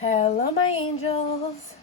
Hello, my angels.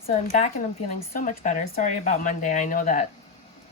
So I'm back and I'm feeling so much better. Sorry about Monday. I know that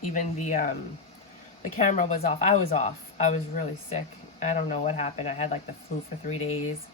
even the camera was off. I was off. I was really sick. I don't know what happened. I had like the flu for 3 days.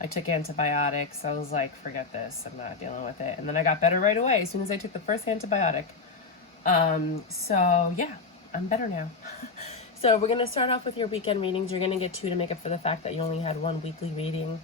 I took antibiotics. I was like, forget this. I'm not dealing with it. And then I got better right away as soon as I took the first antibiotic. So yeah, I'm better now. So we're going to start off with your weekend readings. You're going to get 2 to make up for the fact that you only had 1 weekly reading.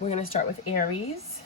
We're going to start with Aries.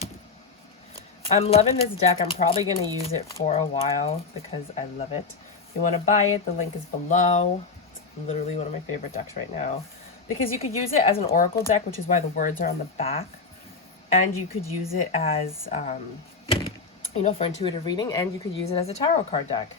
I'm loving this deck. I'm probably going to use it for a while because I love it. If you want to buy it, the link is below. It's literally one of my favorite decks right now. Because you could use it as an oracle deck, which is why the words are on the back. And you could use it as, for intuitive reading. And you could use it as a tarot card deck.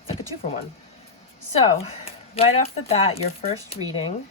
It's like a 2-for-1. So, right off the bat, your first reading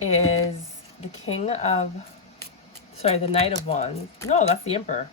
is the Knight of Wands. No, that's the Emperor.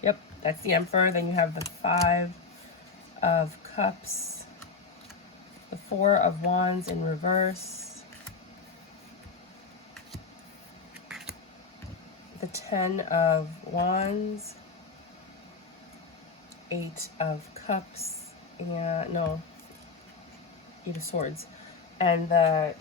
Yep, that's the Emperor. Then you have the 5 of Cups, the 4 of Wands in reverse, the 10 of Wands, 8 of Cups, Eight of Swords, and the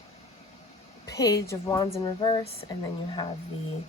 Page of Wands in reverse, and then you have the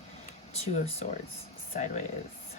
2 of Swords sideways.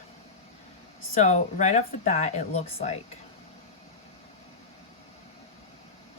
So right off the bat, it looks like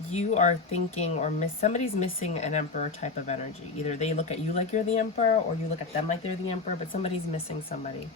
you are thinking somebody's missing an Emperor type of energy. Either they look at you like you're the Emperor, or you look at them like they're the Emperor, but somebody's missing somebody.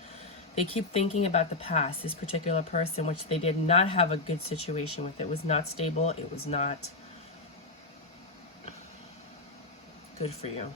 They keep thinking about the past, this particular person, which they did not have a good situation with. It was not stable. It was not good for you.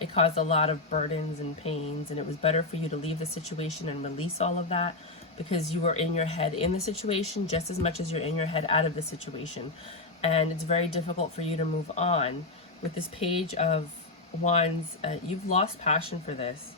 It caused a lot of burdens and pains, and it was better for you to leave the situation and release all of that because you were in your head in the situation just as much as you're in your head out of the situation. And it's very difficult for you to move on. With this Page of Wands, you've lost passion for this,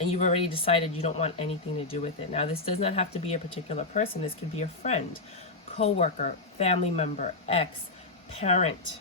and you've already decided you don't want anything to do with it. Now, this does not have to be a particular person. This could be a friend, co-worker, family member, ex, parent,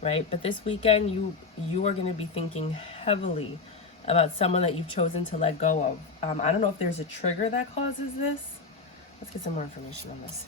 right? But this weekend, you are going to be thinking heavily about someone that you've chosen to let go of. I don't know if there's a trigger that causes this. Let's get some more information on this.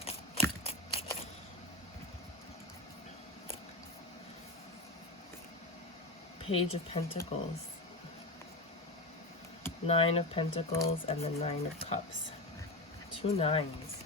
Page of Pentacles, 9 of Pentacles, and the 9 of Cups. 2 9s.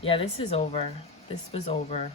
Yeah, this is over. This was over.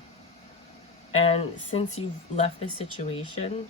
And since you've left this situation,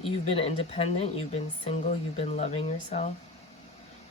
you've been independent, you've been single, you've been loving yourself.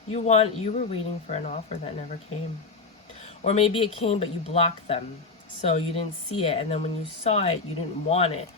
You were waiting for an offer that never came. Or maybe it came, but you blocked them. So you didn't see it. And then when you saw it, you didn't want it.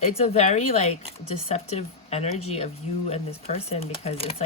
It's a very deceptive energy of you and this person, because it's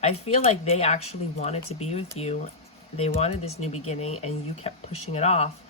I feel like they actually wanted to be with you. They wanted this new beginning, and you kept pushing it off.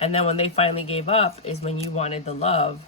And then when they finally gave up is when you wanted the love.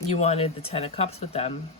You wanted the 10 of Cups with them,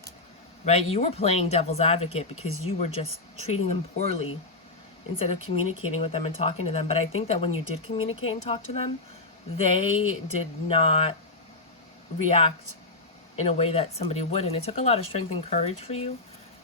right? You were playing devil's advocate because you were just treating them poorly instead of communicating with them and talking to them. But I think that when you did communicate and talk to them, they did not react in a way that somebody would. And it took a lot of strength and courage for you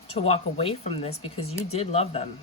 to walk away from this, because you did love them.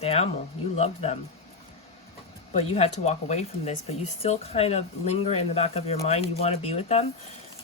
Te amo. You loved them. But you had to walk away from this. But you still kind of linger in the back of your mind. You want to be with them.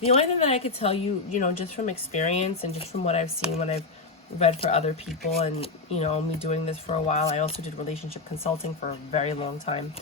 The only thing that I could tell you, just from experience and just from what I've seen when I've read for other people, and, me doing this for a while, I also did relationship consulting for a very long time,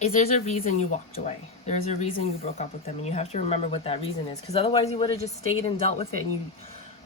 is there's a reason you walked away. There's a reason you broke up with them, and you have to remember what that reason is, because otherwise you would have just stayed and dealt with it. And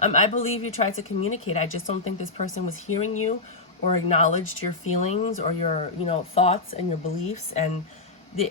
I believe you tried to communicate. I just don't think this person was hearing you or acknowledged your feelings or your, thoughts and your beliefs. And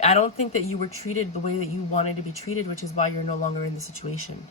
I don't think that you were treated the way that you wanted to be treated, which is why you're no longer in the situation.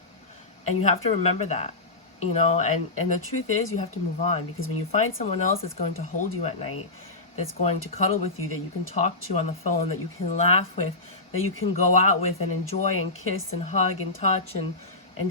And you have to remember that, and the truth is you have to move on, because when you find someone else that's going to hold you at night, that's going to cuddle with you, that you can talk to on the phone, that you can laugh with, that you can go out with and enjoy and kiss and hug and touch and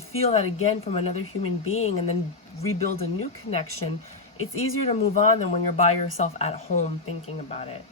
feel that again from another human being, and then rebuild a new connection, it's easier to move on than when you're by yourself at home thinking about it.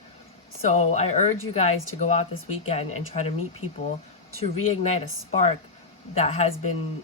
So I urge you guys to go out this weekend and try to meet people to reignite a spark that has been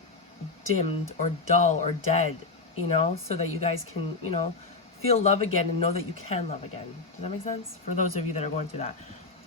dimmed or dull or dead, you know, so that you guys can, you know, feel love again and know that you can love again. Does that make sense? For those of you that are going through that.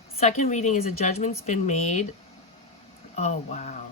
Second reading is a judgment's been made. Oh, wow.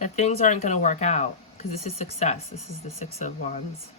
That things aren't going to work out because this is success. This is the Six of Wands.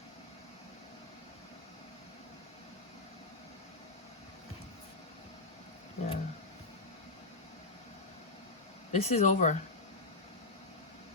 Yeah. This is over.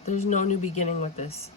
There's no new beginning with this.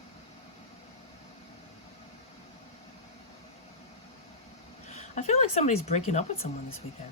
I feel like somebody's breaking up with someone this weekend.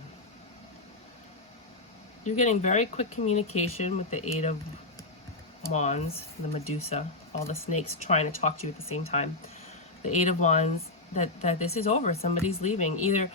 You're getting very quick communication with the Eight of Wands, the Medusa, all the snakes trying to talk to you at the same time. The Eight of Wands, that this is over. Somebody's leaving. Either,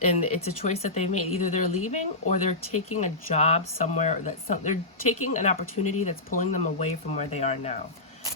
and it's a choice that they've made. Either they're leaving or they're taking a job somewhere they're taking an opportunity that's pulling them away from where they are now.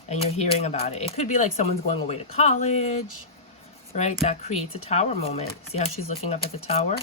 And you're hearing about it. It could be like someone's going away to college, right? That creates a tower moment. See how she's looking up at the tower?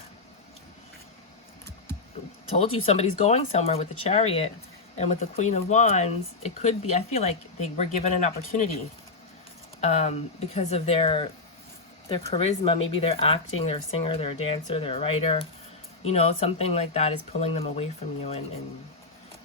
Told you somebody's going somewhere with the Chariot. And with the Queen of Wands, it could be, I feel like they were given an opportunity because of their charisma. Maybe they're acting, they're a singer, they're a dancer, they're a writer. You know, something like that is pulling them away from you. And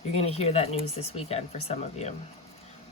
you're going to hear that news this weekend for some of you.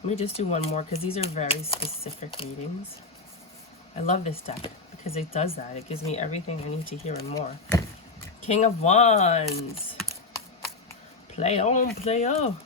Let me just do one more because these are very specific readings. I love this deck because it does that. It gives me everything I need to hear and more. King of Wands. Play on, play on.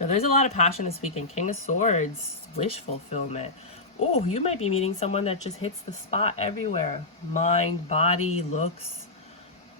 Now, there's a lot of passion this weekend. King of Swords, wish fulfillment. Oh, you might be meeting someone that just hits the spot everywhere. Mind, body, looks,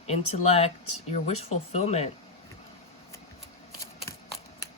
intellect, your wish fulfillment.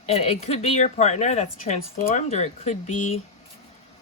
And it could be your partner that's transformed, or it could be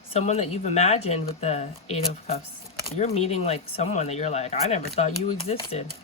someone that you've imagined with the Eight of Cups. You're meeting like someone that you're like, I never thought you existed.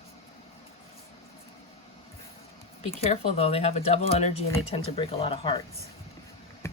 Be careful though, they have a double energy and they tend to break a lot of hearts.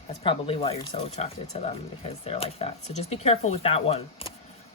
That's probably why you're so attracted to them, because they're like that. So just be careful with that one.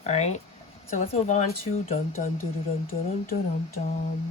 All right. So let's move on to dun dun dun dun dun dun dun dun.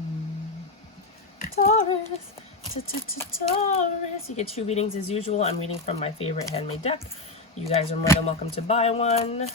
Taurus. Taurus. You get 2 readings as usual. I'm reading from my favorite handmade deck. You guys are more than welcome to buy one.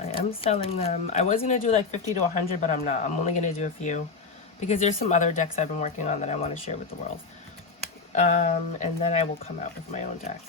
I am selling them. I was gonna do like 50 to 100, but I'm not. I'm only gonna do a few, because there's some other decks I've been working on that I want to share with the world. And then I will come out with my own deck.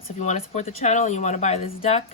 So if you want to support the channel and you want to buy this deck,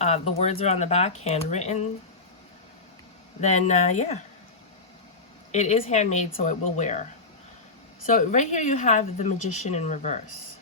the words are on the back, handwritten. Then, yeah. It is handmade, so it will wear. So right here you have the Magician in reverse.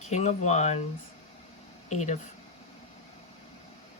King of Wands, Eight of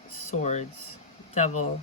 Swords, Devil,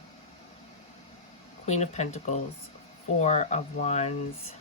Queen of Pentacles, Four of Wands,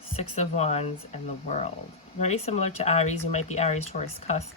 Six of Wands, and the World. Very similar to Aries. You might be Aries, Taurus, cusp.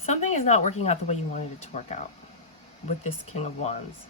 Something is not working out the way you wanted it to work out with this King of Wands.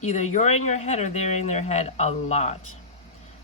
Either you're in your head or they're in their head a lot.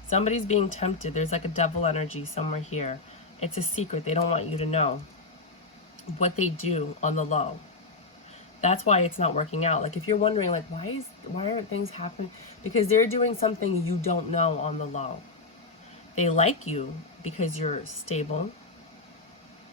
Somebody's being tempted. There's like a devil energy somewhere here. It's a secret. They don't want you to know what they do on the low. That's why it's not working out. Like if you're wondering like why aren't things happening? Because they're doing something you don't know on the low. They like you because you're stable.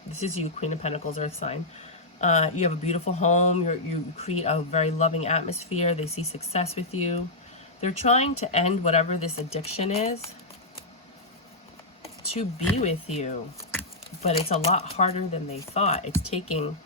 This is you, Queen of Pentacles, Earth sign. You have a beautiful home. You create a very loving atmosphere. They see success with you. They're trying to end whatever this addiction is to be with you. But it's a lot harder than they thought. It's taking...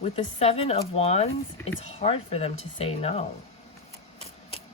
With the Seven of Wands, it's hard for them to say no.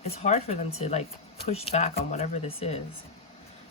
It's hard for them to like push back on whatever this is.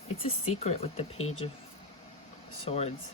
It's a secret with the Page of Swords.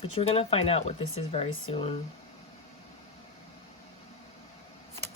But you're going to find out what this is very soon.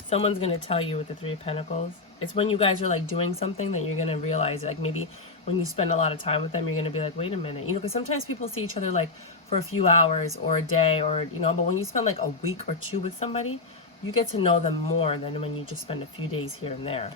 Someone's going to tell you with the Three of Pentacles. It's when you guys are like doing something that you're going to realize, like maybe when you spend a lot of time with them, you're going to be like, wait a minute. You know, because sometimes people see each other like for a few hours or a day or, you know, but when you spend like a week or two with somebody, you get to know them more than when you just spend a few days here and there.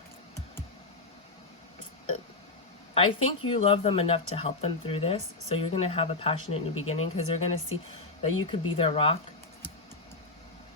I think you love them enough to help them through this. So you're going to have a passionate new beginning because they're going to see that you could be their rock.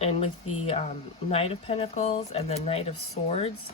And with the Knight of Pentacles and the Knight of Swords,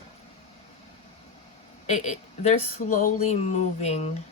they're slowly moving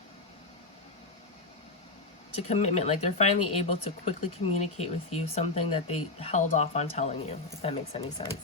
to commitment. Like they're finally able to quickly communicate with you something that they held off on telling you, if that makes any sense.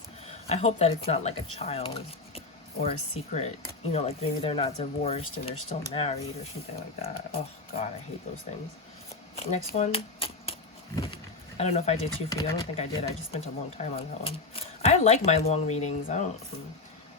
I hope that it's not like a child or a secret, you know, like maybe they're not divorced and they're still married or something like that. Oh God, I hate those things. Next one. I don't know if I did 2 for you. I don't think I did. I just spent a long time on that one. I like my long readings.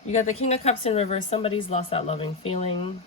You got the King of Cups in reverse. Somebody's lost that loving feeling.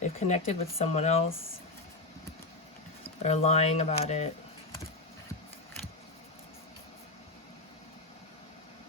They've connected with someone else. They're lying about it.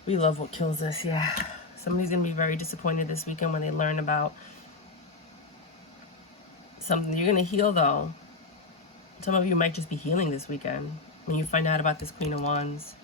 We love what kills us, yeah. Somebody's going to be very disappointed this weekend when they learn about something. You're going to heal, though. Some of you might just be healing this weekend when you find out about this Queen of Wands.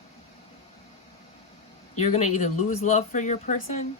You're going to either lose love for your person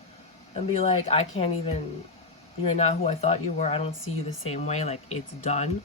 and be like, I can't even, you're not who I thought you were. I don't see you the same way. Like, it's done.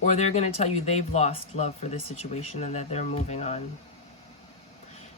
Or they're going to tell you they've lost love for this situation and that they're moving on.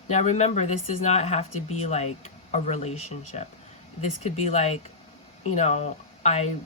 Now, remember, this does not have to be like a relationship. This could be like, you know, I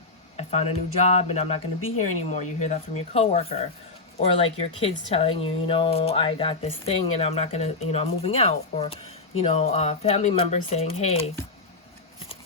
found a new job and I'm not going to be here anymore. You hear that from your coworker. Or like your kids telling you, you know, I got this thing and I'm not going to, you know, I'm moving out. Or, you know, a family member saying, hey,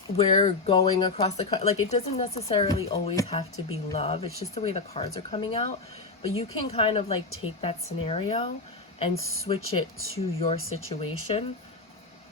we're going across the country. Like, it doesn't necessarily always have to be love. It's just the way the cards are coming out. But you can kind of like take that scenario and switch it to your situation.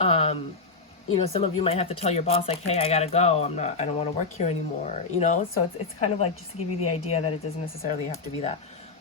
You know, some of you might have to tell your boss, like, hey, I gotta go. I don't want to work here anymore. You know, so it's kind of like just to give you the idea that it doesn't necessarily have to be that.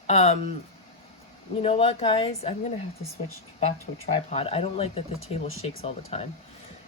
You know what, guys? I'm gonna have to switch back to a tripod. I don't like that the table shakes all the time.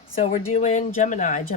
So we're doing Geminis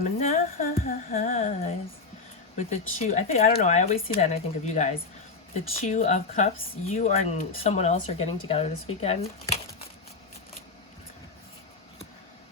with the Two. I don't know. I always see that and I think of you guys. The Two of Cups. You and someone else are getting together this weekend.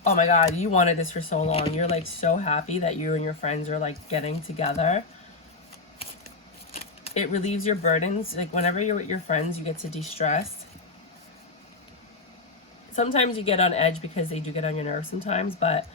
Oh my God, you wanted this for so long. You're like so happy that you and your friends are like getting together. It relieves your burdens. Like whenever you're with your friends, you get to de-stress. Sometimes you get on edge because they do get on your nerves sometimes, but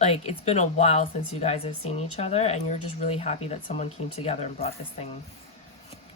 like it's been a while since you guys have seen each other and you're just really happy that someone came together and brought this thing,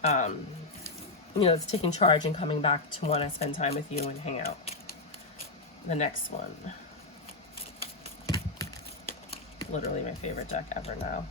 you know, it's taking charge and coming back to want to spend time with you and hang out. The next one. Literally my favorite deck ever now.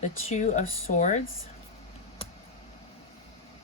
The Two of Swords.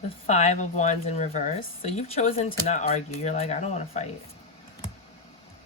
The Five of Wands in reverse. So you've chosen to not argue. You're like, I don't want to fight.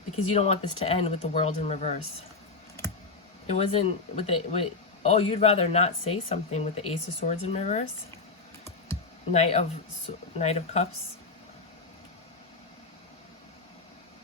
Because you don't want this to end with the World in reverse. It wasn't oh, you'd rather not say something with the Ace of Swords in reverse. Knight of Cups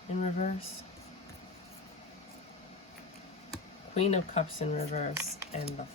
in reverse. Queen of Cups in reverse. And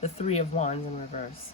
the Three of Wands in reverse.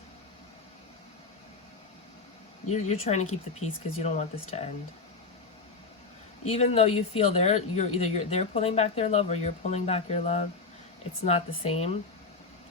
You're trying to keep the peace because you don't want this to end. Even though you feel they're pulling back their love or you're pulling back your love, it's not the same.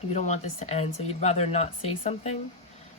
You don't want this to end, so you'd rather not say something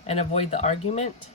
and avoid the argument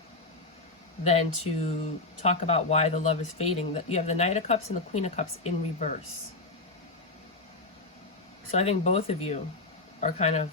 than to talk about why the love is fading. You have the Knight of Cups and the Queen of Cups in reverse. So I think both of you are kind of,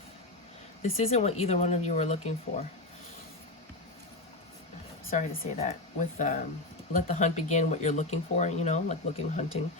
this isn't what either one of you were looking for. Sorry to say that. With let the hunt begin, what you're looking for, you know, like hunting.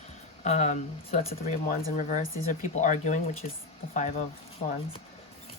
So that's the Three of Wands in reverse. These are people arguing, which is the Five of Wands.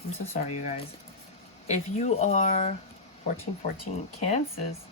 I'm so sorry, you guys. If you are 1414 Cancers,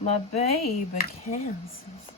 my baby Cancers,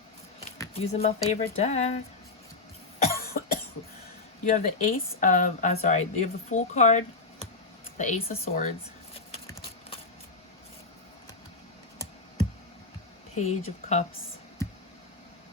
using my favorite deck. You have the Ace of, you have the Fool card, the Ace of Swords, Page of Cups,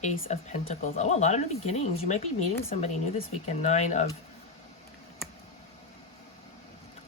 Ace of Pentacles. Oh, a lot of new beginnings. You might be meeting somebody new this weekend. Nine of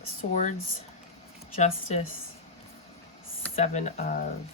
Swords, Justice, Seven of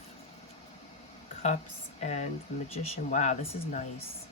Cups, and the Magician. Wow, this is nice.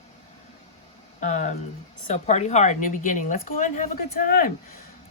So party hard, new beginning. Let's go ahead and have a good time.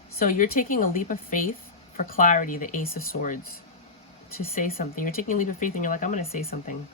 So you're taking a leap of faith for clarity, the Ace of Swords, to say something. You're taking a leap of faith and you're like, I'm going to say something.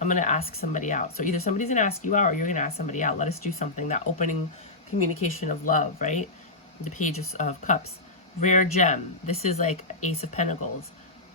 I'm going to ask somebody out. So either somebody's going to ask you out or you're going to ask somebody out. Let us do something. That opening communication of love, right? The Page of Cups. Rare gem. This is like Ace of Pentacles.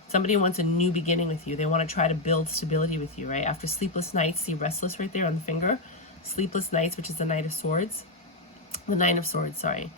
Somebody wants a new beginning with you. They want to try to build stability with you, right? After sleepless nights, see restless right there on the finger. Sleepless nights, which is the Knight of Swords. The Nine of Swords, sorry.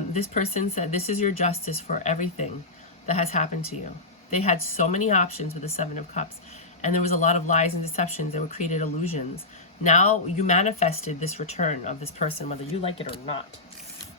This person said, this is your justice for everything that has happened to you. They had so many options with the Seven of Cups. And there was a lot of lies and deceptions that were created illusions. Now you manifested this return of this person, whether you like it or not.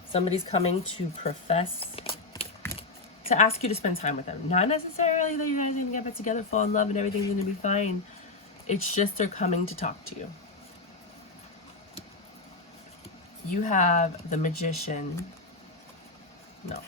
Somebody's coming to profess, to ask you to spend time with them. Not necessarily that you guys are going to get back together, fall in love, and everything's going to be fine. It's just they're coming to talk to you. You have the Magician. No.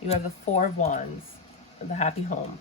You have the Four of Wands, the happy home.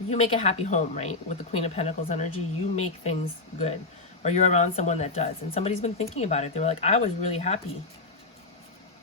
You make a happy home, right? With the Queen of Pentacles energy, you make things good. Or you're around someone that does. And somebody's been thinking about it. They were like, I was really happy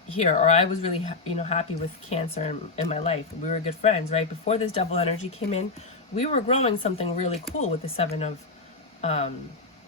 here. Or I was really, happy with Cancer in my life. We were good friends, right? Before this double energy came in, we were growing something really cool with the Seven of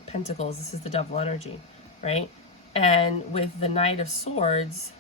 Pentacles. This is the double energy, right? And with the Knight of Swords,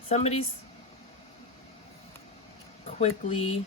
somebody's quickly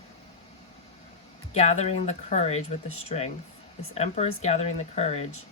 gathering the courage with the strength. This Emperor is gathering the courage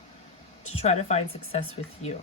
to try to find success with you.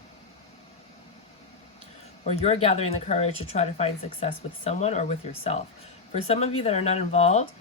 Or you're gathering the courage to try to find success with someone or with yourself. For some of you that are not involved,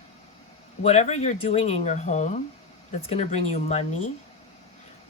whatever you're doing in your home that's going to bring you money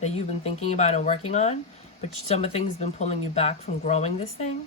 that you've been thinking about and working on, but some of the things have been pulling you back from growing this thing,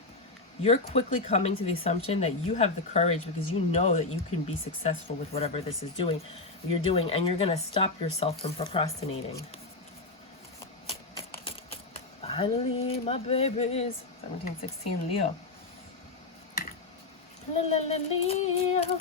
you're quickly coming to the assumption that you have the courage because you know that you can be successful with whatever this is doing, you're doing, and you're going to stop yourself from procrastinating. Finally, my babies. 1716 Leo. Leo.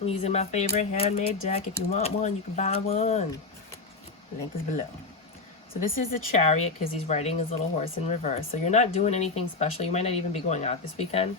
I'm using my favorite handmade deck. If you want one, you can buy one. The link is below. So this is the Chariot because he's riding his little horse in reverse. So you're not doing anything special. You might not even be going out this weekend.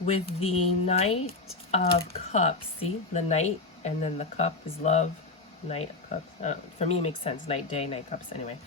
With the Knight of Cups, see? The Knight and then the Cup is love. Knight of Cups. For me, it makes sense. Night, day, Night, Cups. Anyway.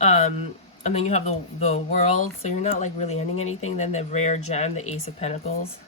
And then you have the World. So you're not like really ending anything. Then the Rare Gem, the Ace of Pentacles.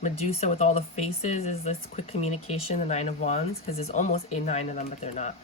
Medusa with all the faces is this quick communication, the Nine of Wands. Because there's almost 9 of them, but they're not.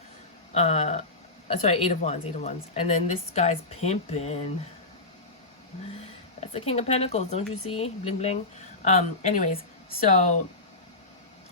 Sorry, 8 of Wands, 8 of Wands. And then this guy's pimping. That's the King of Pentacles, don't you see? Bling, bling. Anyways, so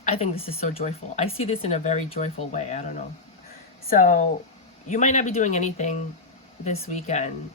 I think this is so joyful. I see this in a very joyful way. I don't know. So you might not be doing anything this weekend.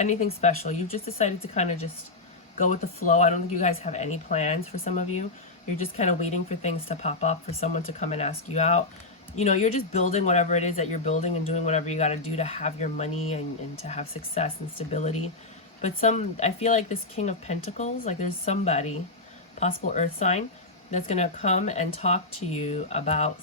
Anything special. You've just decided to kind of just go with the flow. I don't think you guys have any plans for some of you. You're just kind of waiting for things to pop up, for someone to come and ask you out. You know, you're just building whatever it is that you're building and doing whatever you got to do to have your money and to have success and stability. But I feel like this King of Pentacles, like there's somebody, possible earth sign, that's going to come and talk to you about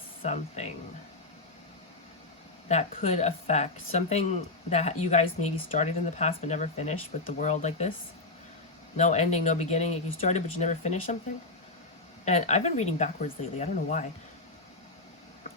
something that could affect something that you guys maybe started in the past but never finished with the world like this. No ending, no beginning. If you started but you never finished something. And I've been reading backwards lately. I don't know why.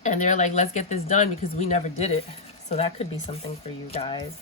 And they're like, let's get this done because we never did it. So that could be something for you guys.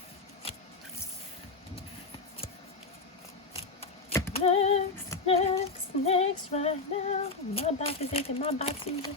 Next, right now. My back is aching, my back's aching.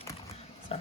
Sorry.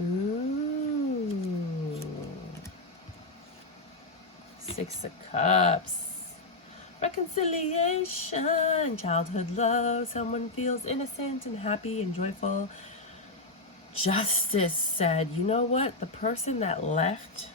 Ooh. 6 of Cups. Reconciliation, childhood love, someone feels innocent and happy and joyful. Justice said, you know what? The person that left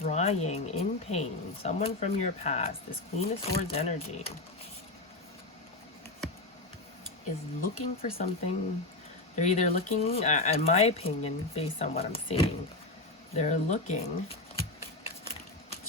crying in pain, someone from your past, this Queen of Swords energy, is looking for something. They're either looking, in my opinion, based on what I'm seeing, they're looking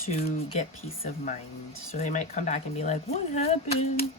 to get peace of mind. So they might come back and be like, what happened?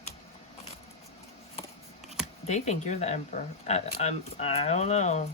They think you're the emperor. I don't know.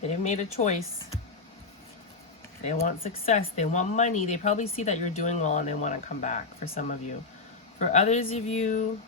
They've made a choice. They want success. They want money. They probably see that you're doing well and they want to come back for some of you. For others of you,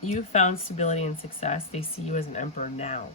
you found stability and success. They see you as an emperor now.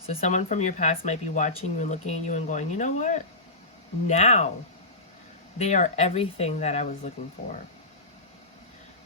So someone from your past might be watching you and looking at you and going, you know what? Now, they are everything that I was looking for.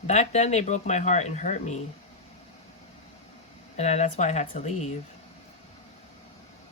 Back then, they broke my heart and hurt me. And that's why I had to leave.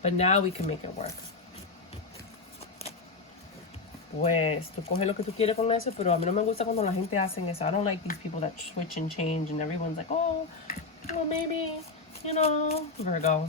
But now we can make it work. Pues, tú coge lo que tú quieres con eso, pero a mí no me gusta cuando la gente hacen eso. I don't like these people that switch and change and everyone's like, oh, well, maybe, you know, Virgo.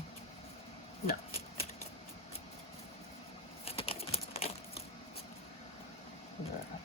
No.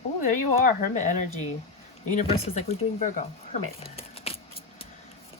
Oh, there you are, Hermit energy. The universe was like, we're doing Virgo, Hermit.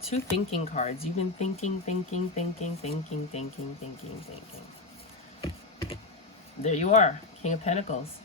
2 thinking cards. You've been thinking. There you are, King of Pentacles.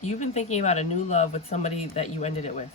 You've been thinking about a new love with somebody that you ended it with.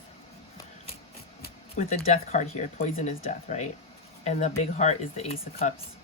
With the death card here, poison is death, right? And the big heart is the Ace of Cups.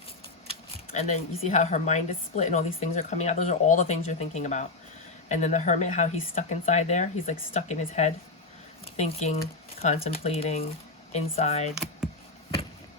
And then you see how her mind is split and all these things are coming out. Those are all the things you're thinking about. And then the Hermit, how he's stuck inside there. He's like stuck in his head, thinking, contemplating, inside.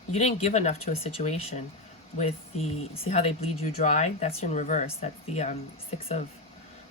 You didn't give enough to a situation with the, see how they bleed you dry? That's in reverse. That's the 6 of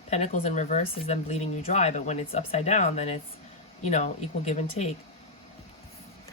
Pentacles in reverse is them bleeding you dry. But when it's upside down, then it's, you know, equal give and take.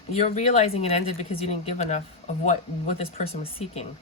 You're realizing it ended because you didn't give enough of what this person was seeking.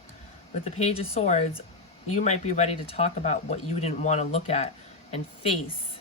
With the Page of Swords, you might be ready to talk about what you didn't want to look at and face.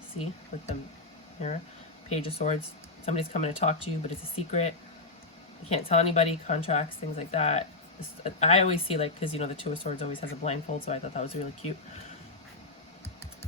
See, with the mirror, Page of Swords. Somebody's coming to talk to you, but it's a secret. You can't tell anybody, contracts, things like that. I always see, like, because, you know, the 2 of Swords always has a blindfold, so I thought that was really cute.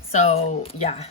So, yeah,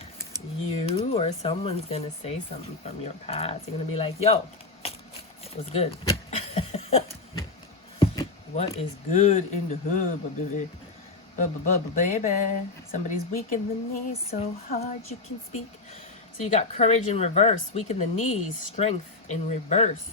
you or someone's going to say something from your past. You're going to be like, yo, what's good? What is good in the hood, baby? Baby. Somebody's weak in the knees so hard you can speak. So you got courage in reverse, weak in the knees, strength in reverse.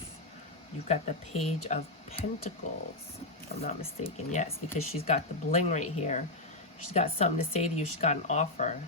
You've got the Page of Pentacles, if I'm not mistaken. Yes, because she's got the bling right here. She's got something to say to you. She's got an offer.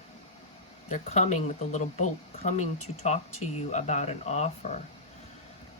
They're coming with a little boat, coming to talk to you about an offer.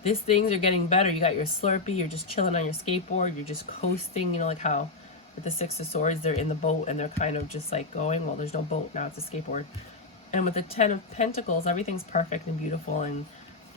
These things are getting better. You got your Slurpee. You're just chilling on your skateboard. You're just coasting. You know, like how with the 6 of Swords, they're in the boat and they're kind of just like going, well, there's no boat. Now it's a skateboard. And with the 10 of Pentacles, everything's perfect and beautiful and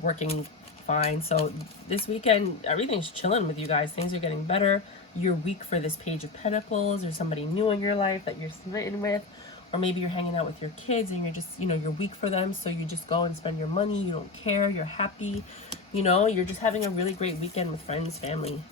working fine. So this weekend, everything's chilling with you guys. Things are getting better. You're weak for this Page of Pentacles. There's somebody new in your life that you're smitten with. Or maybe you're hanging out with your kids and you're just, you know, you're weak for them. So you just go and spend your money. You don't care. You're happy. You know, you're just having a really great weekend with friends, family.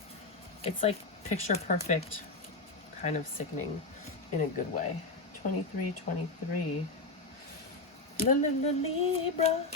It's like picture perfect, kind of sickening in a good way. 23. Libra.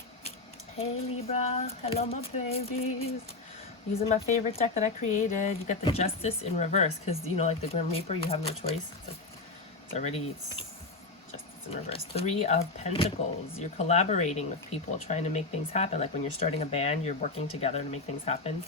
Hey, Libra. Hello, my babies. Using my favorite deck that I created. You got the Justice in reverse because, you know, like the Grim Reaper, you have no choice. It's already Justice in reverse. 3 of Pentacles. You're collaborating with people, trying to make things happen. Like when you're starting a band, you're working together to make things happen.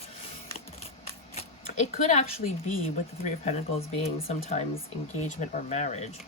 It could actually be, with the 3 of Pentacles being sometimes engagement or marriage.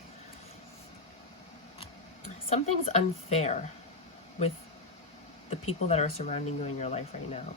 Something's unfair with the people that are surrounding you in your life right now,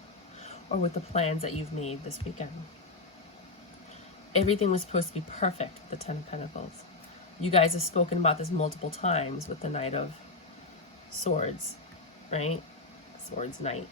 or with the plans that you've made this weekend. Everything was supposed to be perfect with the 10 of Pentacles. You guys have spoken about this multiple times with the Knight of Swords, right? Swords Knight.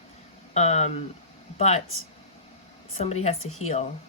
But somebody has to heal.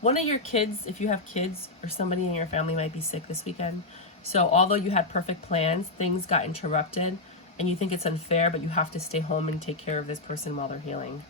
One of your kids, if you have kids, or somebody in your family might be sick this weekend. So although you had perfect plans, things got interrupted, and you think it's unfair, but you have to stay home and take care of this person while they're healing.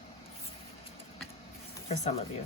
For some of you.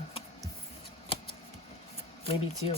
Maybe 2.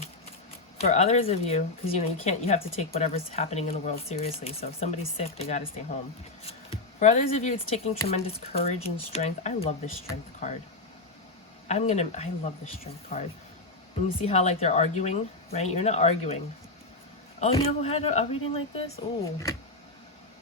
For others of you, because you know you have to take whatever's happening in the world seriously. So if somebody's sick, they gotta stay home. For others of you, it's taking tremendous courage and strength. I love this strength card. I love this strength card. And you see how like they're arguing, right? You're not arguing. Oh, you know who had a reading like this? Oh,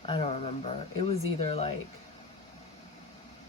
I don't remember. It was either like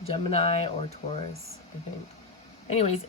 Gemini or Taurus, I think. Anyways,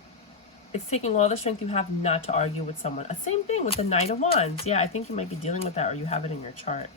it's taking all the strength you have not to argue with someone. Same thing with the Knight of Wands. Yeah, I think you might be dealing with that, or you have it in your chart.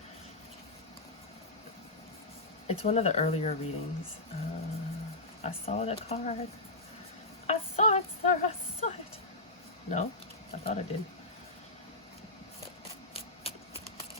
It's one of the earlier readings. I saw the card. I saw it, sir. I saw it. No? I thought I did.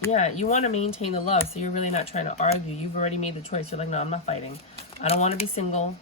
Yeah, you want to maintain the love, so you're really not trying to argue. You've already made the choice. You're like, no, I'm not fighting. I don't want to be single,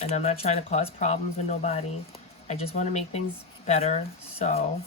and I'm not trying to cause problems with nobody. I just want to make things better, so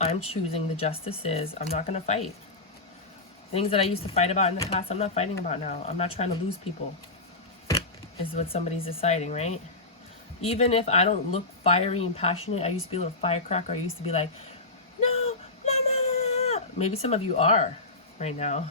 I'm choosing the justice is. I'm not going to fight. Things that I used to fight about in the past, I'm not fighting about now. I'm not trying to lose people, is what somebody's deciding, right? Even if I don't look fiery and passionate, I used to be a little firecracker. I used to be like, no, no, no, no. Maybe some of you are right now.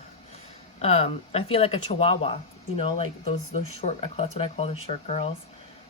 I feel like a chihuahua, you know, like those short, that's what I call the short girls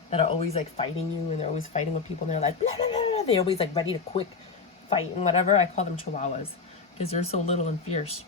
that are always like fighting you, and they're always fighting with people, and they're like, blah, blah, blah, blah. They're always like ready to quick fight and whatever. I call them chihuahuas because they're so little and fierce.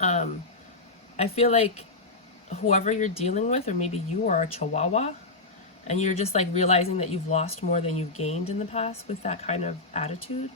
I feel like whoever you're dealing with, or maybe you are a chihuahua, and you're just like realizing that you've lost more than you've gained in the past with that kind of attitude.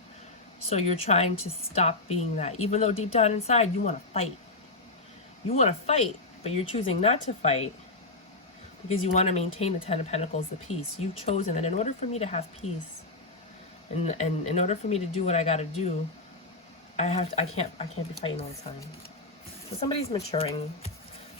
So you're trying to stop being that, even though deep down inside you want to fight. You want to fight, but you're choosing not to fight because you want to maintain the Ten of Pentacles, the peace. You've chosen that in order for me to have peace, and in order for me to do what I got to do, I can't be fighting all the time. So somebody's maturing.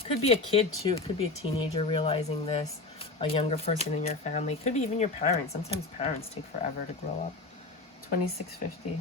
Could be a kid too. It could be a teenager realizing this. A younger person in your family. Could be even your parents. Sometimes parents take forever to grow up. 2650.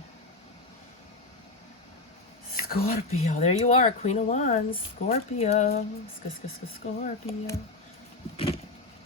Scorpio. There you are. Queen of Wands. Scorpio. Scorpio.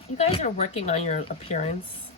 You guys are working on your appearance,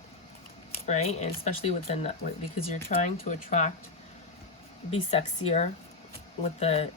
right? And especially with the, because you're trying to attract, be sexier with the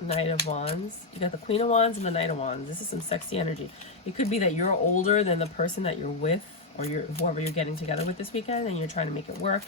Knight of Wands. You got the Queen of Wands and the Knight of Wands. This is some sexy energy. It could be that you're older than the person that you're with, or whoever you're getting together with this weekend, and you're trying to make it work.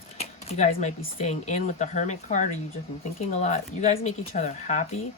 You guys might be staying in with the Hermit card, or you've just been thinking a lot. You guys make each other happy.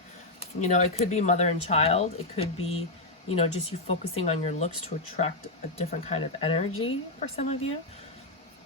You know, it could be mother and child. It could be, you know, just you focusing on your looks to attract a different kind of energy for some of you.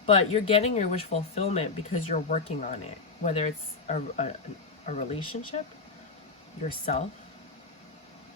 But you're getting your wish fulfillment because you're working on it. Whether it's a relationship, yourself,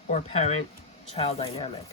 or parent-child dynamic.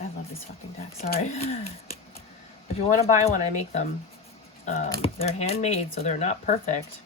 I love this fucking deck, sorry. If you want to buy one, I make them. They're handmade, so they're not perfect.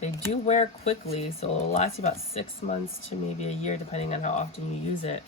They do wear quickly, so it'll last you about 6 months to maybe a year, depending on how often you use it.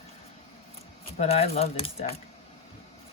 But I love this deck.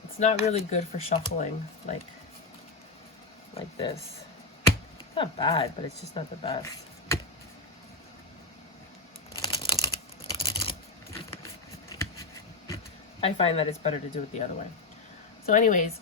It's not really good for shuffling, like this. It's not bad, but it's just not the best. I find that it's better to do it the other way. So anyways,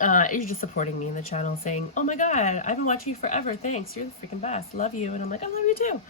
you're just supporting me in the channel saying, oh my God, I've been watching you forever. Thanks. You're the freaking best. Love you. And I'm like, I love you too.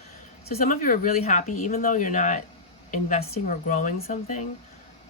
So some of you are really happy, even though you're not investing or growing something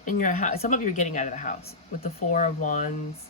in your house. Some of you are getting out of the house with the Four of Wands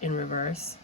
in reverse.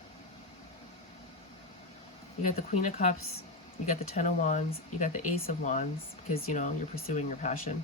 You got the Queen of Cups. You got the Ten of Wands. You got the Ace of Wands because, you know, you're pursuing your passion.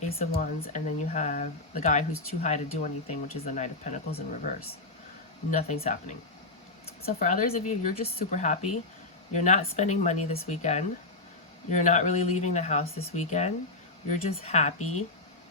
Ace of Wands, and then you have the guy who's too high to do anything, which is the Knight of Pentacles in reverse. Nothing's happening. So for others of you, you're just super happy. You're not spending money this weekend. You're not really leaving the house this weekend. You're just happy,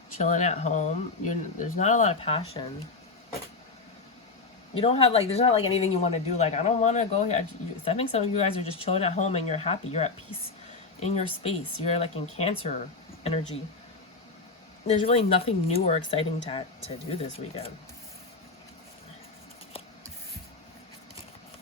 chilling at home. There's not a lot of passion. You don't have, like, there's not like anything you want to do. Like, I don't want to go here. I think some of you guys are just chilling at home and you're happy. You're at peace in your space. You're like in Cancer energy. There's really nothing new or exciting to do this weekend.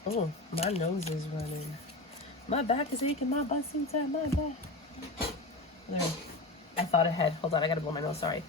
Oh, my nose is running. My back is aching. My butt seems at my back. There. I thought ahead. Hold on, I gotta blow my nose. Sorry.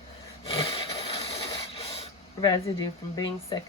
Residue from being sick.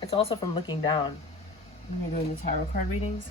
It's also from looking down when you're doing the tarot card readings.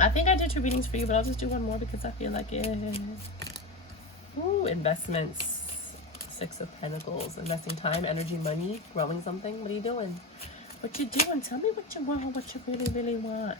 I think I did 2 readings for you, but I'll just do one more because I feel like it. Ooh, investments. Six of Pentacles. Investing time, energy, money, growing something. What are you doing? What you doing? Tell me what you want, what you really, really want.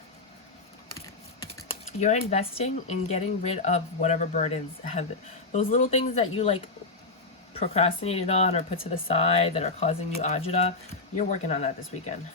You're investing in getting rid of whatever burdens have, those little things that you like procrastinated on or put to the side that are causing you agita. You're working on that this weekend.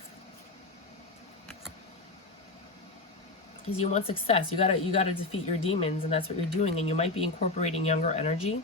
Because you want success. You gotta defeat your demons, and that's what you're doing. And you might be incorporating younger energy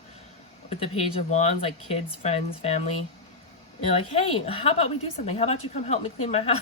with the Page of Wands, like kids, friends, family. You're like, hey, how about we do something? How about you come help me clean my house?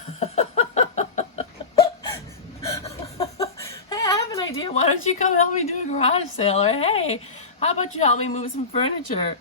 Hey, I have an idea. Why don't you come help me do a garage sale? Or hey, how about you help me move some furniture?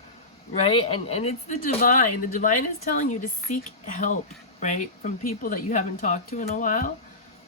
Right? And it's the divine. The divine is telling you to seek help, right? From people that you haven't talked to in a while,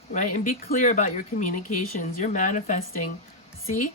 right? And be clear about your communications. You're manifesting. See?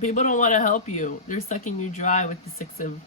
People don't want to help you. They're sucking you dry with the Six of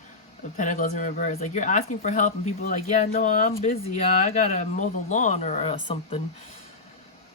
Pentacles in reverse. Like, you're asking for help and people are like, yeah, no, I'm busy. I gotta mow the lawn or something.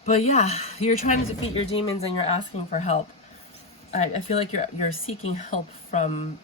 But yeah, you're trying to defeat your demons and you're asking for help. I feel like you're seeking help from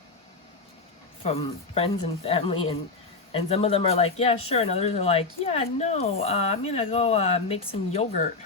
friends and family, and some of them are like, yeah, sure, and others are like, yeah, no, I'm gonna go make some yogurt.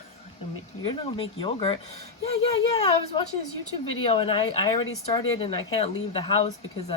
You're gonna make yogurt? Yeah, I was watching this YouTube video and I already started and I can't leave the house because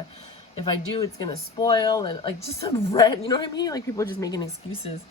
if I do, it's gonna spoil, and like just some red, you know what I mean? Like, people are just making excuses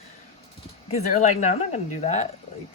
because they're like, no, I'm not gonna do that. Like,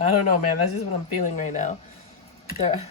I don't know, man, that's just what I'm feeling right now. They're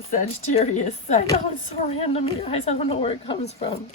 Sagittarius. I know, it's so random, you guys. I don't know where it comes from.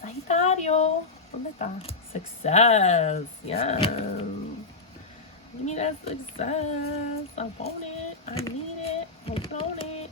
Sagittario. ¿Dónde está? Success. Yeah. Give me that success. I want it. I need it. I want it.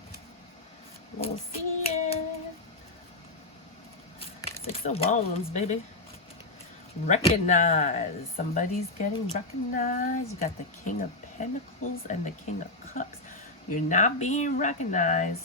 I want to see it. Six of Wands, baby. Recognize. Somebody's getting recognized. You got the King of Pentacles and the King of Cups. You're not being recognized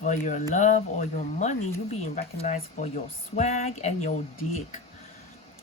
for your love or your money. You're being recognized for your swag and your dick.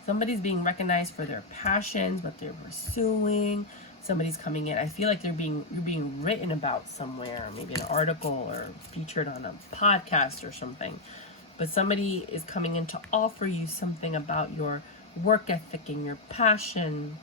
Somebody's being recognized for their passions, what they're pursuing. Somebody's coming in. I feel like you're being written about somewhere, maybe an article or featured on a podcast or something. But somebody is coming in to offer you something about your work ethic and your passion.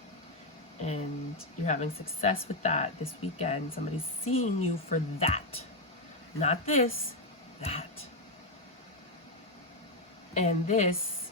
And you're having success with that this weekend. Somebody's seeing you for that. Not this, that. And this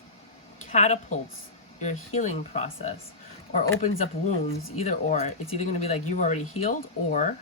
catapults your healing process or opens up wounds, either or. It's either going to be like you've already healed, or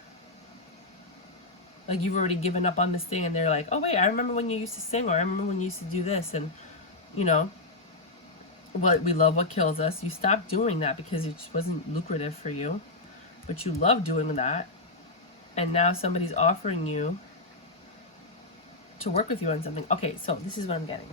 like you've already given up on this thing and they're like, oh wait, I remember when you used to sing, or I remember when you used to do this, and you know, what we love what kills us. You stopped doing that because it just wasn't lucrative for you, but you love doing that, and now somebody's offering you to work with you on something. Okay, so this is what I'm getting.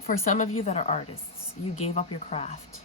For some of you that are artists, you gave up your craft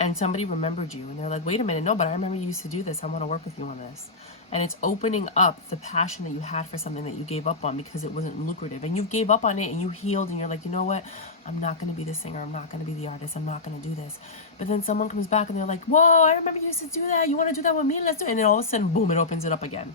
and somebody remembered you and they're like, wait a minute, no, but I remember you used to do this. I want to work with you on this. And it's opening up the passion that you had for something that you gave up on because it wasn't lucrative, and you gave up on it and you healed and you're like, you know what, I'm not going to be the singer, I'm not going to be the artist, I'm not going to do this. But then someone comes back and they're like, whoa, I remember you used to do that, you want to do that with me, let's do it. And then all of a sudden, boom, it opens it up again.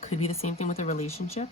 Could be the same thing with a relationship,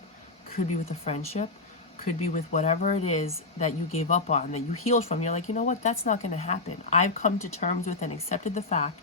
could be with a friendship, could be with whatever it is that you gave up on, that you healed from. You're like, you know what, that's not going to happen. I've come to terms with and accepted the fact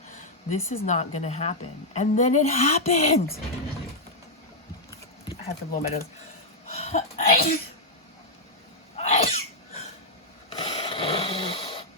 this is not going to happen. And then it happened. I have to blow my nose.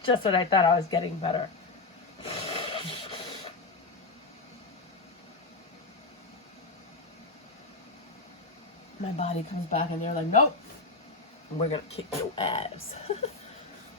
Just when I thought I was getting better. My body comes back and they're like, nope, we're going to kick your ass.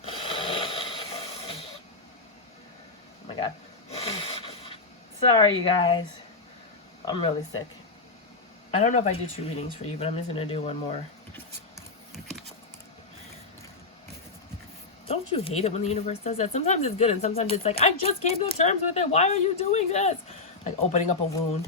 Oh my God. Sorry, you guys. I'm really sick. I don't know if I did 2 readings for you, but I'm just going to do one more. Don't you hate it when the universe does that? Sometimes it's good and sometimes it's like, I just came to terms with it. Why are you doing this? Like opening up a wound.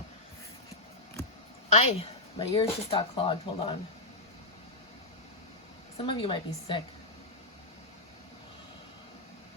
My ears just got clogged. Hold on. Some of you might be sick.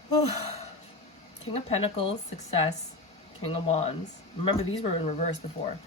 King of Pentacles, success. King of Wands. Remember, these were in reverse before.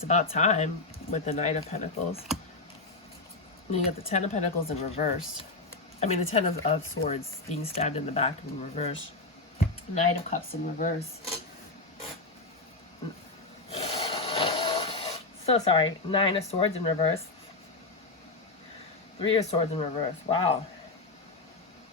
It's about time with the Knight of Pentacles. And you got the Ten of Pentacles in reverse. I mean, the Ten of Swords being stabbed in the back in reverse. Knight of Cups in reverse. So sorry. 9 of Swords in reverse. 3 of Swords in reverse. Wow.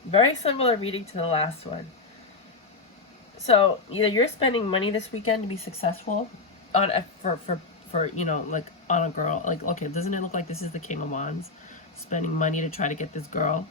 Very similar reading to the last one. So either you're spending money this weekend to be successful on for you know, like on a girl. Like, okay, doesn't it look like this is the King of Wands? Spending money to try to get this girl,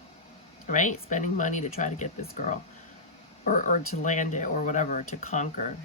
right? Spending money to try to get this girl, or to land it, or whatever, to conquer.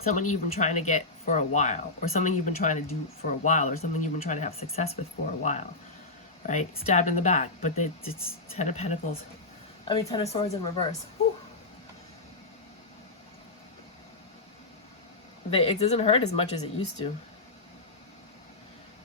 Someone you've been trying to get for a while, or something you've been trying to do for a while, or something you've been trying to have success with for a while, right? Stabbed in the back, but it's 10 of Pentacles. I mean, 10 of Swords in reverse. Whew. It doesn't hurt as much as it used to.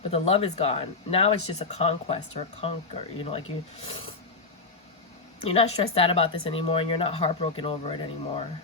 But the love is gone. Now it's just a conquest or a conquer. You know, like you're not stressed out about this anymore, and you're not heartbroken over it anymore.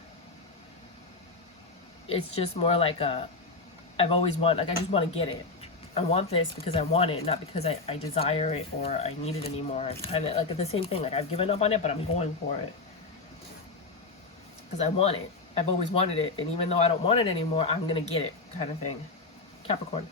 It's just more like I've always wanted, like I just want to get it. I want this because I want it, not because I desire it or I need it anymore. It's kind of like the same thing. Like I've given up on it, but I'm going for it. Because I want it. I've always wanted it. And even though I don't want it anymore, I'm going to get it kind of thing. Capricorn.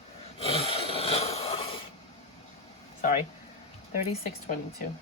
Sorry. 3622.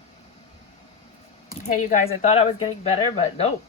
Hey, you guys, I thought I was getting better, but nope.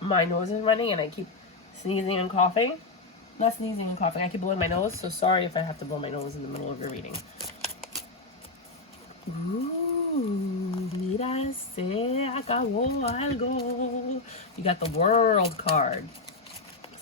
My nose is running and I keep sneezing and coughing. Not sneezing and coughing. I keep blowing my nose, so sorry if I have to blow my nose in the middle of your reading. Ooh, mira ese, acabó algo. You got the World card.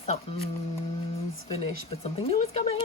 Something's finished, but something new is coming.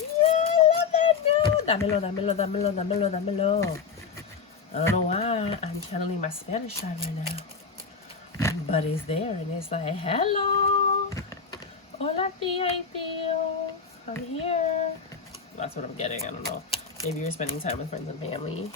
Yeah, love that new. Dámelo, dámelo, dámelo, dámelo, dámelo. I don't know why I'm channeling my Spanish side right now. But it's there, and it's like, hello. Hola, tía y tío. I'm here. That's what I'm getting. I don't know. Maybe you're spending time with friends and family.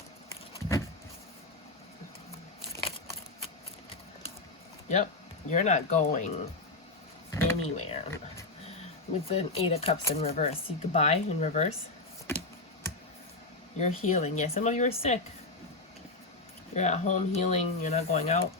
Yep. You're not going anywhere. With the 8 of Cups in reverse. See, goodbye in reverse. You're healing. Yeah, some of you are sick. You're at home healing. You're not going out.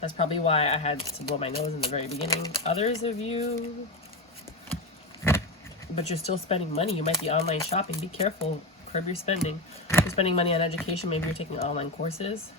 That's probably why I had to blow my nose in the very beginning. Others of you, but you're still spending money. You might be online shopping. Be careful. Curb your spending. You're spending money on education. Maybe you're taking online courses.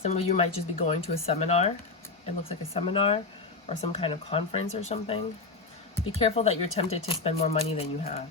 Some of you might just be going to a seminar. It looks like a seminar or some kind of conference or something. Be careful that you're tempted to spend more money than you have.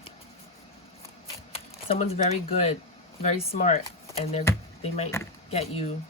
Someone's very good, very smart, and they might get you.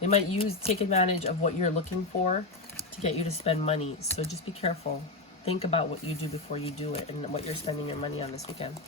They might take advantage of what you're looking for to get you to spend money. So just be careful. Think about what you do before you do it and what you're spending your money on this weekend.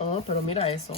Oh, pero mira eso.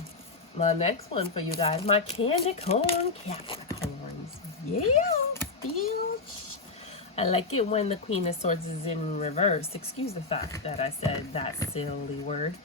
My next one for you guys, my candy corn Capricorns. Yeah, bitch. I like it when the Queen of Swords is in reverse. Excuse the fact that I said that silly word.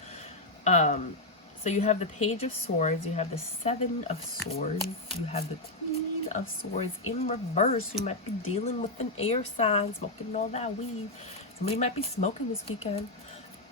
So you have the Page of Swords, you have the 7 of Swords, you have the Queen of Swords in reverse. You might be dealing with an air sign, smoking all that weed. Somebody might be smoking this weekend.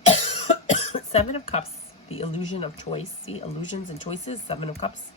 7 of Cups, the illusion of choice. See, illusions and choices, 7 of Cups.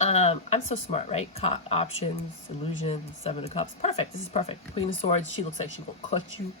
I'm so smart, right? Options, illusions, 7 of Cups. Perfect, this is perfect. Queen of Swords, she looks like she will cut you.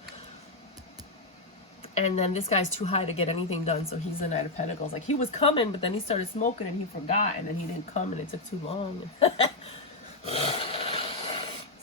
And then this guy's too high to get anything done, so he's the Knight of Pentacles. Like, he was coming, but then he started smoking and he forgot, and then he didn't come and it took too long.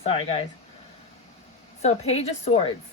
Sorry, guys. So, Page of Swords.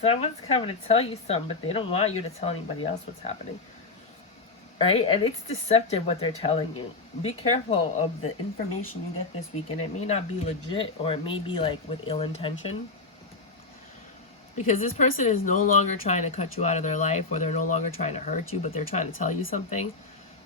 Someone's coming to tell you something, but they don't want you to tell anybody else what's happening. Right? And it's deceptive what they're telling you. Be careful of the information you get this week, and it may not be legit, or it may be, like, with ill intention. Because this person is no longer trying to cut you out of their life, or they're no longer trying to hurt you, but they're trying to tell you something.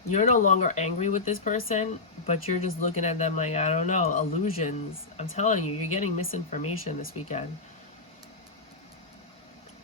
You're no longer angry with this person, but you're just looking at them like, I don't know, illusions. I'm telling you, you're getting misinformation this weekend.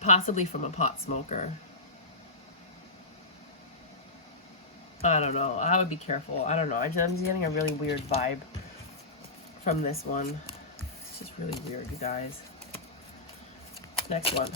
Possibly from a pot smoker. I don't know. I would be careful. I don't know. I'm just getting a really weird vibe from this one. This is really weird, you guys. Next one.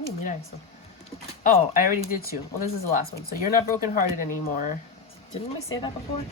Ooh, mira eso. Oh, I already did two. Well, this is the last one. So you're not brokenhearted anymore. Didn't I say that before?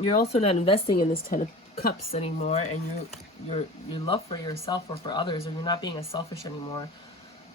You're also not investing in this 10 of Cups anymore, and your love for yourself or for others, or you're not being as selfish anymore.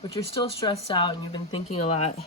But you're still stressed out, and you've been thinking a lot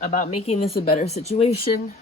about making this a better situation,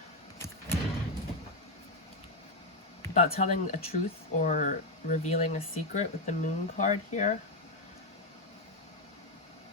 about telling a truth or revealing a secret with the Moon card here,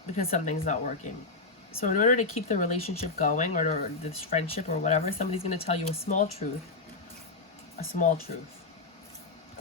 because something's not working. So in order to keep the relationship going, or this friendship or whatever, somebody's going to tell you a small truth,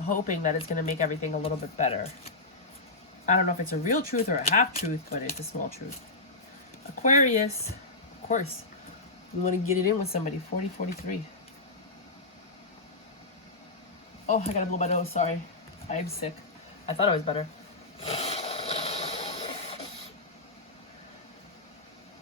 hoping that it's going to make everything a little bit better. I don't know if it's a real truth or a half truth, but it's a small truth. Aquarius, of course, you want to get it in with somebody. 40, 43. Oh, I gotta blow my nose, sorry. I am sick. I thought I was better.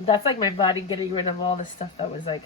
That's like my body getting rid of all the stuff that was like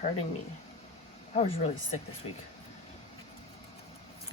hurting me. I was really sick this week.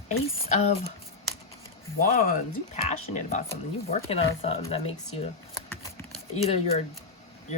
Ace of Wands. You're passionate about something. You're working on something that makes you, either you're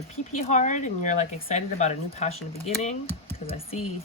pee hard and you're like excited about a new passionate beginning, because I see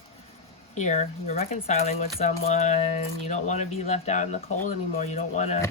here you're reconciling with someone. You don't want to be left out in the cold anymore. You don't want to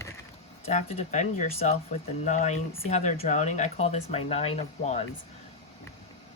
have to defend yourself with the 9. See how they're drowning? I call this my 9 of Wands,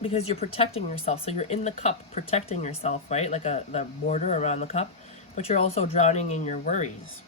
because you're protecting yourself. So you're in the cup protecting yourself, right? Like the border around the cup, but you're also drowning in your worries.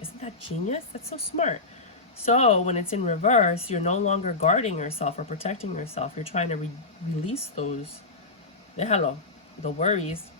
Isn't that genius? That's so smart. So when it's in reverse, you're no longer guarding yourself or protecting yourself. You're trying to release those, the worries.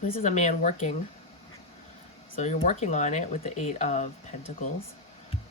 This is a man working. So you're working on it with the 8 of Pentacles.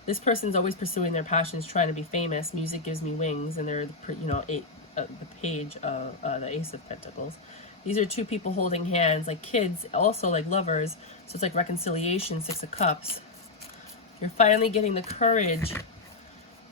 This person's always pursuing their passions, trying to be famous. Music gives me wings, and they're, the page of the Ace of Pentacles. These are two people holding hands, like kids, also like lovers. So it's like reconciliation, 6 of Cups. You're finally getting the courage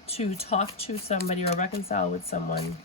to talk to somebody or reconcile with someone,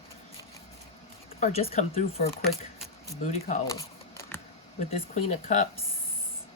or just come through for a quick booty call. With this Queen of Cups,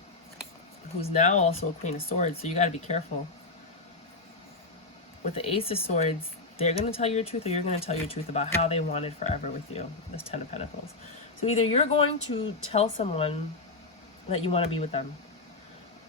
who's now also a Queen of Swords, so you got to be careful. With the Ace of Swords, they're going to tell you the truth, or you're going to tell you the truth about how they wanted forever with you. This 10 of Pentacles. So either you're going to tell someone that you want to be with them,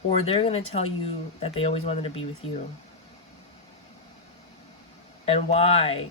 or they're going to tell you that they always wanted to be with you. And why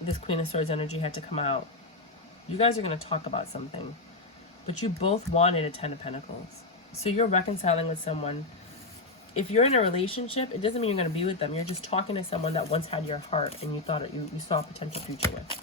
this Queen of Swords energy had to come out. You guys are going to talk about something, but you both wanted a 10 of Pentacles. So you're reconciling with someone. If you're in a relationship, it doesn't mean you're going to be with them. You're just talking to someone that once had your heart, and you thought you saw a potential future with.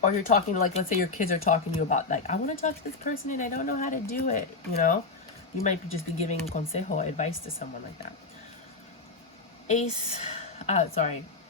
Or you're talking, like, let's say your kids are talking to you about, like, I want to talk to this person and I don't know how to do it, you know? You might just be giving consejo, advice to someone like that.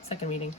Second reading.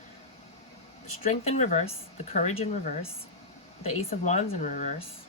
Strength in reverse, the Courage in reverse, the Ace of Wands in reverse,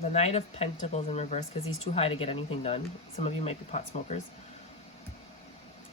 the Knight of Pentacles in reverse, because he's too high to get anything done. Some of you might be pot smokers.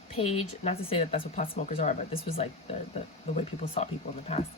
Page, not to say that that's what pot smokers are, but this was like the way people saw people in the past.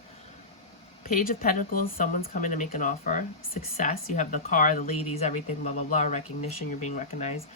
Page of Pentacles, someone's coming to make an offer. Success, you have the car, the ladies, everything, blah, blah, blah. Recognition, you're being recognized.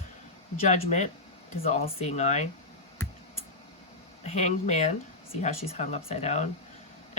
Judgment, because the all-seeing eye. Hanged Man, see how she's hung upside down.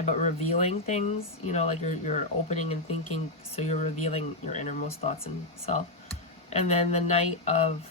But revealing things, you know, like you're opening and thinking, so you're revealing your innermost thoughts and self. And then the Knight of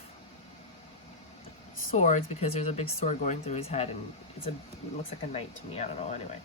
Swords, because there's a big sword going through his head, and it looks like a knight to me. I don't know. Anyway,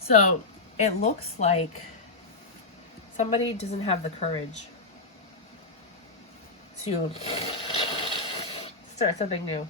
so it looks like somebody doesn't have the courage to start something new.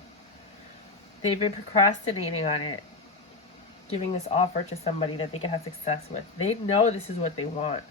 They've been procrastinating on it, giving this offer to somebody that they can have success with. They know this is what they want.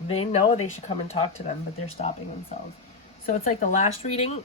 They know they should come and talk to them, but they're stopping themselves. So it's like the last reading,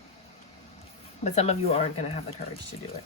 but some of you aren't going to have the courage to do it.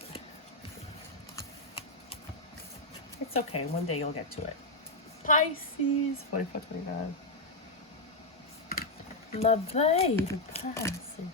It's okay. One day you'll get to it. Pisces, 4429. My baby Pisces.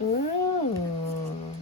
Ooh.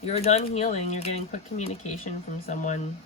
You're done healing. You're getting quick communication from someone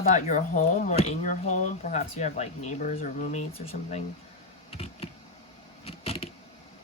about your home or in your home. Perhaps you have like neighbors or roommates or something.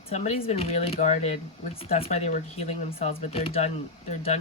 Somebody's been really guarded, which that's why they were healing themselves, but they're done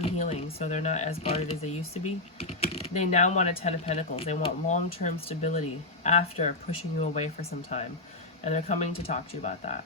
healing, so they're not as guarded as they used to be. They now want a 10 of Pentacles. They want long-term stability after pushing you away for some time. And they're coming to talk to you about that.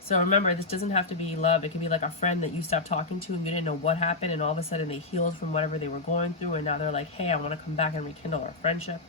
So remember, this doesn't have to be love. It can be like a friend that you stopped talking to and you didn't know what happened, and all of a sudden they healed from whatever they were going through, and now they're like, hey, I want to come back and rekindle our friendship.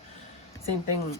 Same thing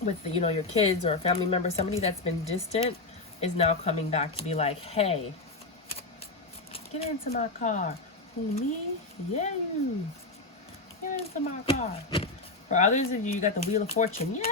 with the, your kids or a family member. Somebody that's been distant is now coming back to be like, hey, get into my car. Who, me? Yeah, you. Get into my car. For others of you, you got the Wheel of Fortune. Yes!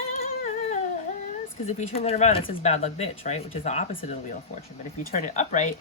Because if you turn it around, it says bad luck bitch, right? Which is the opposite of the Wheel of Fortune. But if you turn it upright,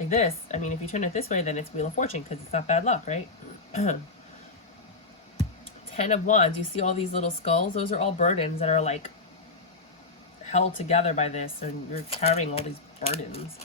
like this, I mean, if you turn it this way, then it's Wheel of Fortune because it's not bad luck, right? 10 of Wands. You see all these little skulls? Those are all burdens that are like held together by this, and you're carrying all these burdens.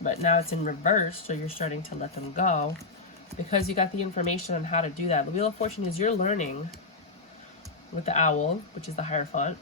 But now it's in reverse, so you're starting to let them go because you got the information on how to do that. The Wheel of Fortune is you're learning with the owl, which is the Hierophant.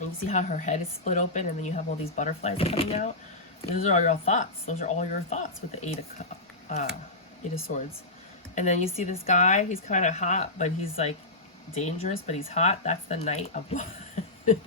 And you see how her head is split open, and then you have all these butterflies coming out. Those are all your thoughts. Those are all your thoughts with the Eight of Swords. And then you see this guy. He's kind of hot, but he's like dangerous, but he's hot. That's the Knight of Wands.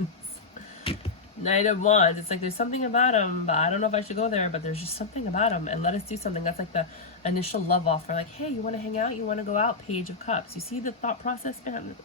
Knight of Wands. It's like there's something about him, but I don't know if I should go there, but there's just something about him, and let us do something. That's like the initial love offer. Like, hey, you want to hang out? You want to go out? Page of Cups. You see the thought process behind it?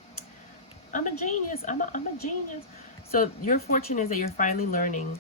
I'm a genius. I'm a genius. So your fortune is that you're finally learning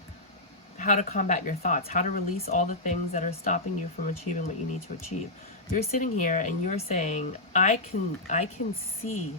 how to combat your thoughts, how to release all the things that are stopping you from achieving what you need to achieve. You're sitting here and you're saying, I can see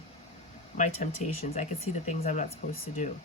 my temptations. I can see the things I'm not supposed to do.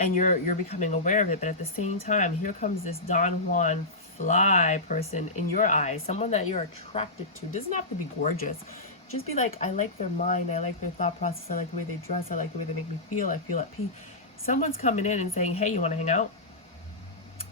And you're becoming aware of it, but at the same time, here comes this Don Juan fly person in your eyes, someone that you're attracted to. It doesn't have to be gorgeous. Just be like, I like their mind, I like their thought process, I like the way they dress, I like the way they make me feel, I feel at peace. Someone's coming in and saying, hey, you want to hang out?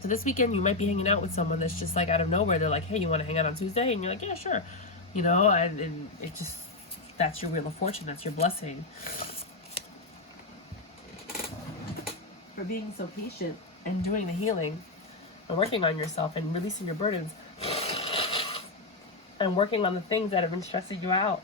So this weekend you might be hanging out with someone that's just like out of nowhere. They're like, hey, you want to hang out on Tuesday? And you're like, yeah, sure. And it just, that's your Wheel of Fortune, that's your blessing. For being so patient and doing the healing and working on yourself and releasing your burdens and working on the things that have been stressing you out.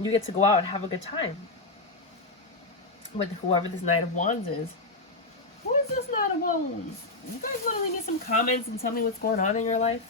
You get to go out and have a good time with whoever this Knight of Wands is. Who is this Knight of Wands? You guys want to leave me some comments and tell me what's going on in your life?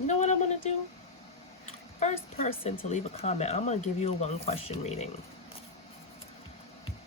You know what I'm going to do? First person to leave a comment, I'm going to give you a 1-question reading.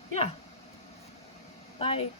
Yeah. Bye.